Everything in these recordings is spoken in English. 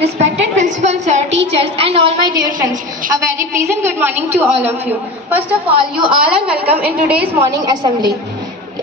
Respected principal sir, teachers and all my dear friends, a very pleasant good morning to all of you. First of all, you all are welcome in today's morning assembly.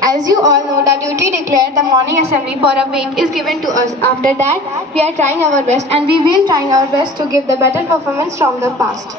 As you all know, the duty declared the morning assembly for a week is given to us. After that, we are trying our best and we will trying our best to give the better performance from the past.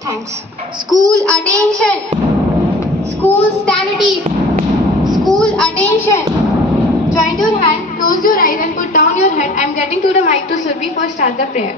Thanks. School attention! School standards! School attention! Join your hand, close your eyes and put down your head. I am getting to the mic to Surbi for start the prayer.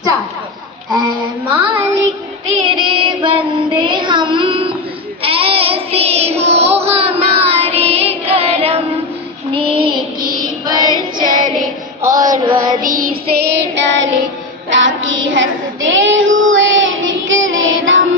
Start. ऐ मालिक तेरे बंदे हम, ऐसे हो हमारे करम, नेकी पर चले और बदी से टले, ताकि हंसते हुए निकले दम।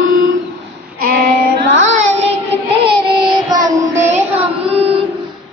ऐ मालिक तेरे बंदे हम,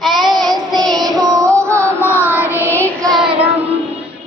ऐसे हो हमारे करम,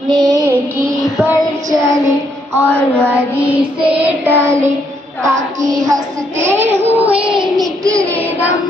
नेकी पर चले और बदी से टले, ताकि हंसते हुए निकले दम।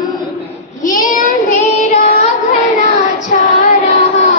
ये अंधेरा घना छा रहा,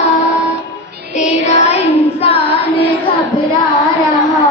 तेरा इंसान घबरा रहा,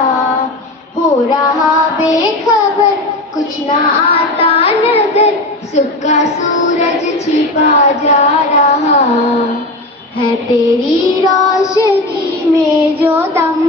हो रहा बेखबर, कुछ ना आता नजर, सुबह का सूरज छिपा जा रहा है। तेरी रोशनी में जो दम,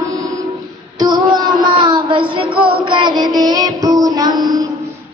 तू अमावस को कर दे पूनम,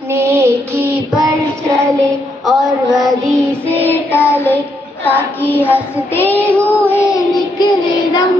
नेकी पर चले और बदी से टले, ताकि हंसते हुए निकले दम।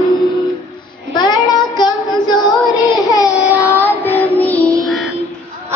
बड़ा कमजोर है आदमी,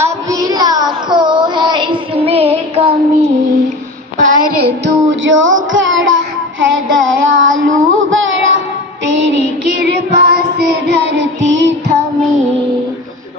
अभी लाखों है इसमें कमी, पर तू जो खड़ा है दयालु बड़ा, तेरी कृपा से धरती थमी।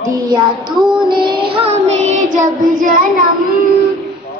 दिया तूने हमें जब जन्म,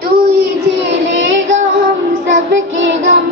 तू ही झेलेगा हम सबके गम,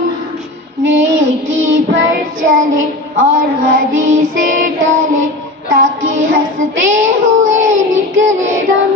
नेकी पर चले और बदी से टले, ताकि हंसते हुए निकले दम।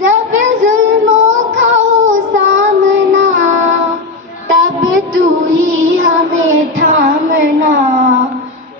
जब जुल्मों का हो सामना, तब तू ही हमें थामना।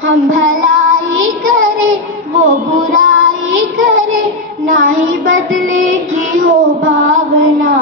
हम भलाई करे वो बुराई करे, ना ही बदले की हो भावना।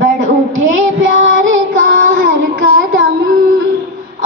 बढ़ उठे प्यार का हर कदम,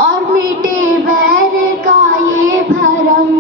और मिटे बैर का ये भरम,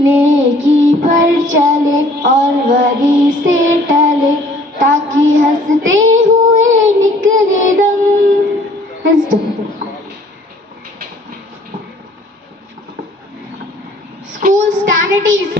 नेकी पर चले और बदी से टले, ताकि हंसते हुए निकले दम। School standards.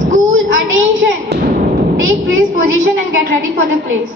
School attention. Take place, position and get ready for the place.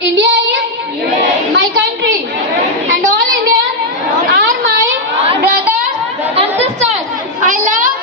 India is my country, and all Indians are my brothers and sisters. I love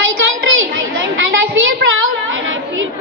my country, and I feel proud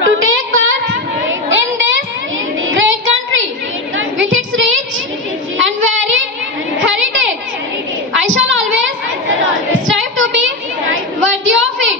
to take part in this great country with its rich and varied heritage. I shall always strive to be worthy of it.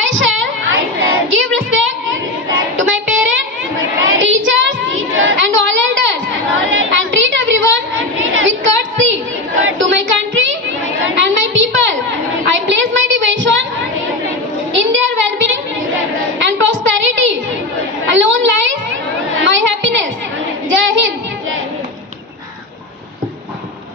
I shall give respect to my parents, teachers, and all elders, and treat everyone with courtesy. To my country and my people, I place my devotion in their well-being and prosperity. Alone lies my happiness. Jai Hind.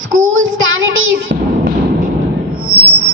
School standards.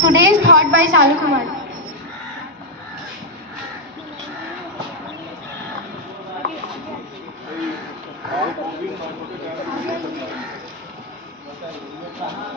Today's thought by Salu Kumar.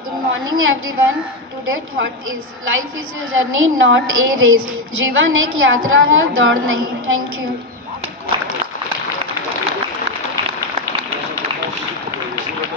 Good morning everyone. Today thought is life is a journey, not a race. जीवन एक यात्रा है, दौड़ नहीं. Thank you.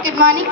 Good morning.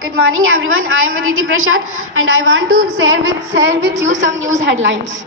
Good morning everyone. I am Aditi Prasad and I want to share with you some news headlines.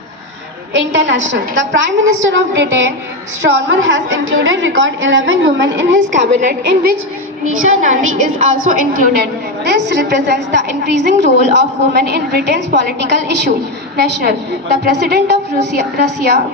International. The Prime Minister of Britain Stormer has included record 11 women in his cabinet, in which Nisha Nandi is also included. This represents the increasing role of women in Britain's political issue. National. The President of Russia,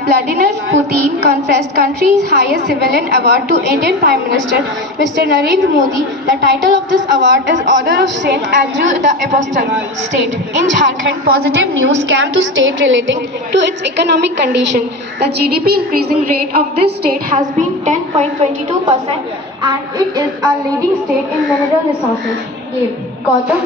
Vladimir Putin, conferred country's highest civilian award to Indian Prime Minister Mr. Narendra Modi. The title of this award is Order of Saint Andrew the Apostle. State. In Jharkhand, positive news came to state relating to its economic condition. The GDP increasing rate of this state has been 10.22% and it is a leading state in mineral resources. Game. Gautam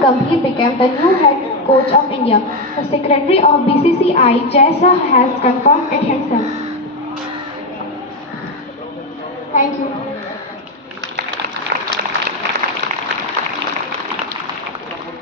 Gambhir became the new head coach of India. The secretary of BCCI, Jai Shah, has confirmed it himself. Thank you.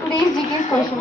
Today's GK's question.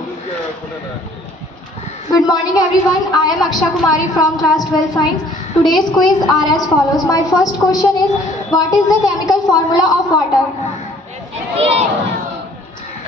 Good morning everyone, I am Aksha Kumari from class 12 science. Today's quiz are as follows. My first question is, what is the chemical formula of water?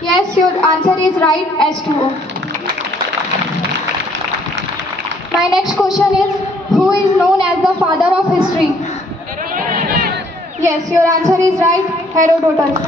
Yes, your answer is right, H2O. My next question is, who is known as the father of history? Yes, your answer is right, Herodotus.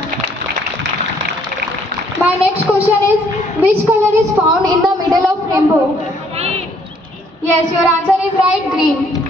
My next question is, which color is found in the middle of rainbow? Yes, your answer is right, green.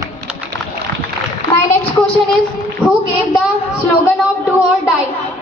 My next question is, who gave the slogan of do or die?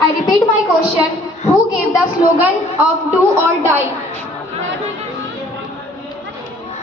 I repeat my question, who gave the slogan of do or die?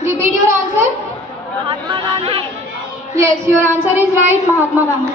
Repeat your answer. Mahatma Gandhi. Yes, your answer is right, Mahatma Gandhi.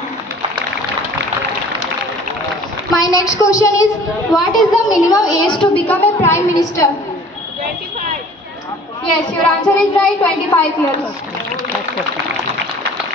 My next question is, what is the minimum age to become a Prime Minister? 25. Yes, your answer is right, 25 years.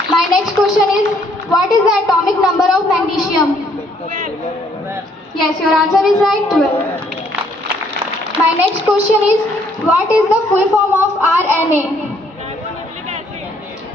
My next question is, what is the atomic number of magnesium? 12. Yes, your answer is right, 12. My next question is, what is the full form of RNA?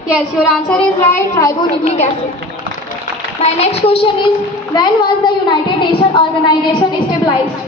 Yes, your answer is right, ribonucleic acid. My next question is, when was the United Nations organization established?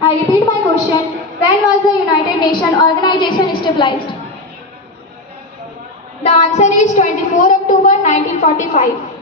I repeat my question, when was the United Nations organization established? The answer is 24 October 1945.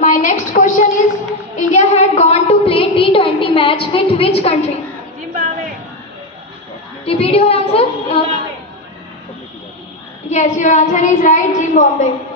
My next question is, India had gone to play T20 match with which country? Zimbabwe. Repeat your answer. Yes, your answer is right, Zimbabwe.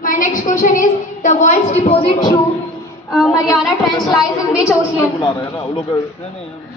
My next question is, the world's deposit through Mariana Trench lies in which ocean?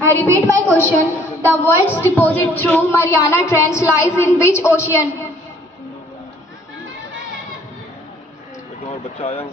I repeat my question, the world's deposit through Mariana Trench lies in which ocean?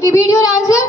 Repeat your answer.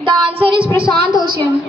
The answer is Prashant Ocean.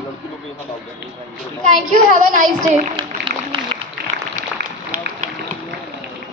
Thank you, have a nice day.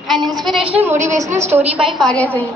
An inspirational motivational story by Faria Zain.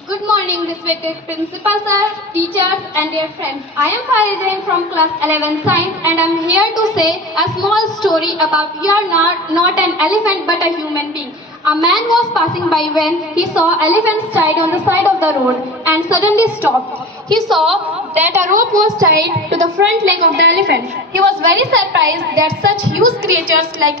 Good morning, respected principal sir, teachers and dear friends. I am Faria Zain from class 11 science and I am here to say a small story about you are not an elephant but a human being. A man was passing by when he saw elephants tied on the side of the road and suddenly stopped. He saw that a rope was tied to the front leg of the elephant. He was very surprised that such huge creatures like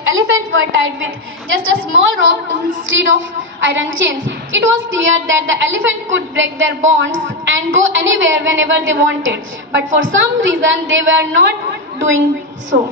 elephants were tied with just a small rope instead of iron chains. It was clear that the elephant could break their bonds and go anywhere whenever they wanted. But for some reason they were not doing so.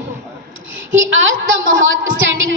He asked the Mahat standing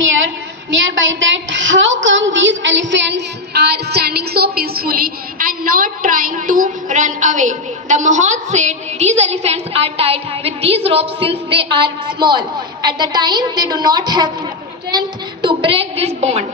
nearby that how come these elephants are standing so peacefully and not trying to run away. The Mahat said these elephants are tied with these ropes since they are small. At the time they do not have strength to break this bond.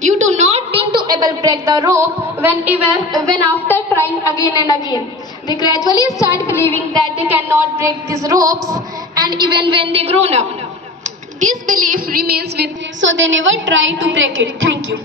Due to not being able to break the rope when after trying again and again. They gradually start believing that they cannot break these ropes and even when they grown up. This belief remains with, so they never try to break it. Thank you.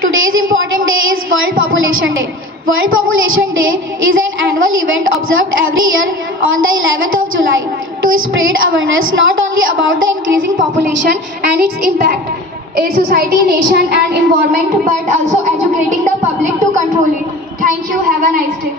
Today's important day is World Population Day. World Population Day is an annual event observed every year on the 11th of July. to spread awareness not only about the increasing population and its impact, a society, nation and environment, but also educating the public to control it. Thank you. Have a nice day.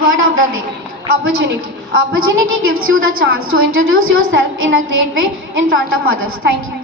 Word of the day. Opportunity. Opportunity gives you the chance to introduce yourself in a great way in front of others. Thank you.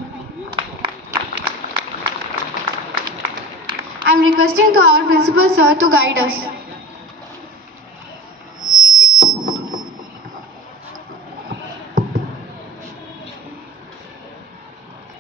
I am requesting to our principal sir to guide us.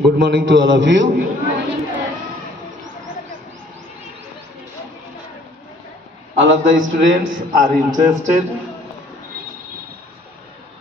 Good morning to all of you. All of the students are interested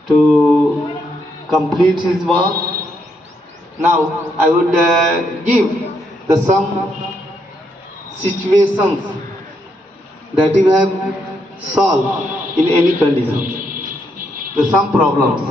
to complete his work. Now I would give some situations that you have solved in any conditions. Some problems.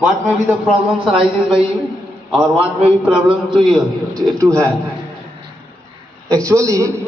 What may be the problems arises by you, or what may be problem to you to have? Actually,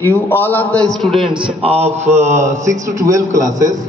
you all are the students of 6 to 12 classes,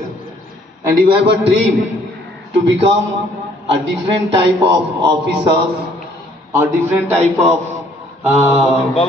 and you have a dream to become a different type of officers or different type of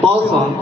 person,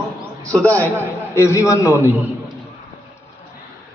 so that everyone knows you.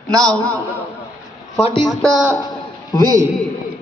Now, what is the way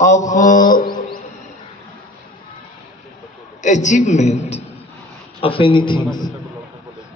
of achievement of anything?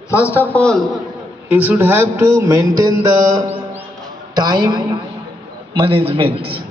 First of all, you should have to maintain the time management.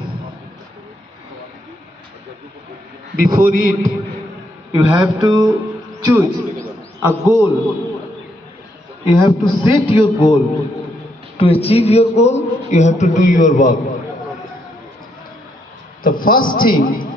Before it, you have to choose a goal. You have to set your goal. To achieve your goal, you have to do your work. The first thing,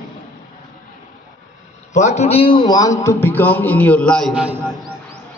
what would you want to become in your life?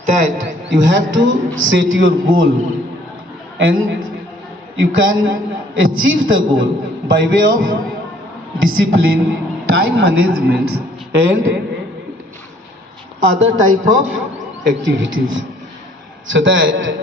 That you have to set your goal, and you can achieve the goal by way of discipline, time management and other type of activities. So that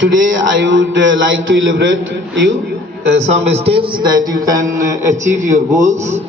today I would like to elaborate you some steps that you can achieve your goals,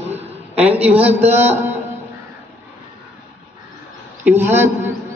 and you have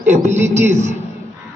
abilities,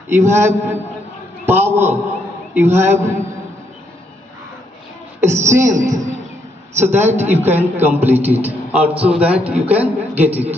you have power, you have strength, so that you can complete it, or so that you can get it.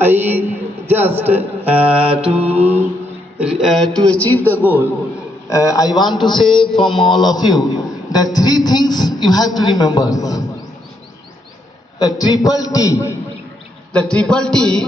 I just to achieve the goal, I want to say from all of you that three things you have to remember. The triple T. The triple T,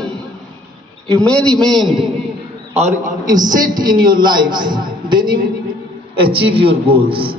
you may remain or you set in your lives, then you achieve your goals.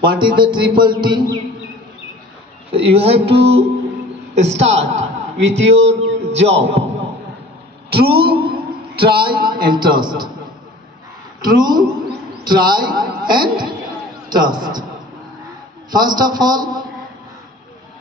What is the triple T? You have to start with your job. True, try and trust. True, try and trust. First of all,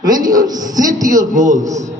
when you set your goals,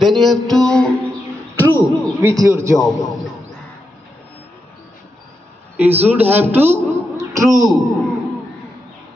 then you have to true with your job. You should have to true.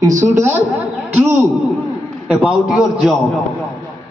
You should have true about your job.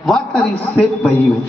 What are you set by you?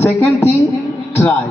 Second thing, try.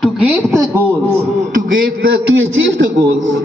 To get the goals, to achieve the goals,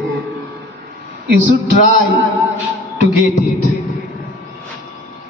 you should try to get it.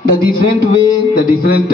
The different way, the different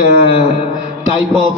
type of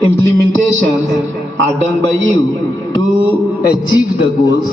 implementations are done by you to achieve the goals.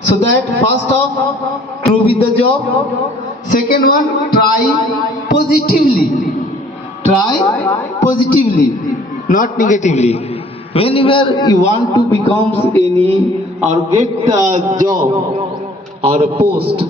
So that first off, true with the job. Second one, try positively. Try positively, not negatively. Whenever you want to become any or get a job or a post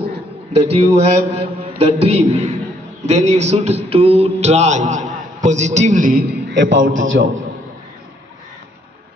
that you have the dream, then you should to try positively about the job.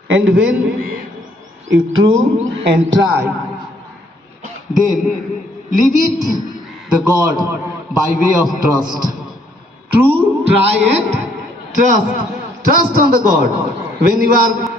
And when you true and try, then leave it the God by way of trust. True, try and trust. Trust on the God. When you are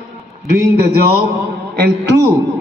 doing the job, and true.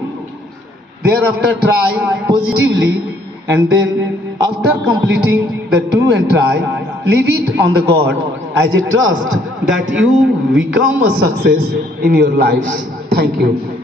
Thereafter, try positively, and then after completing the do and try, leave it on the God as a trust that you become a success in your lives. Thank you.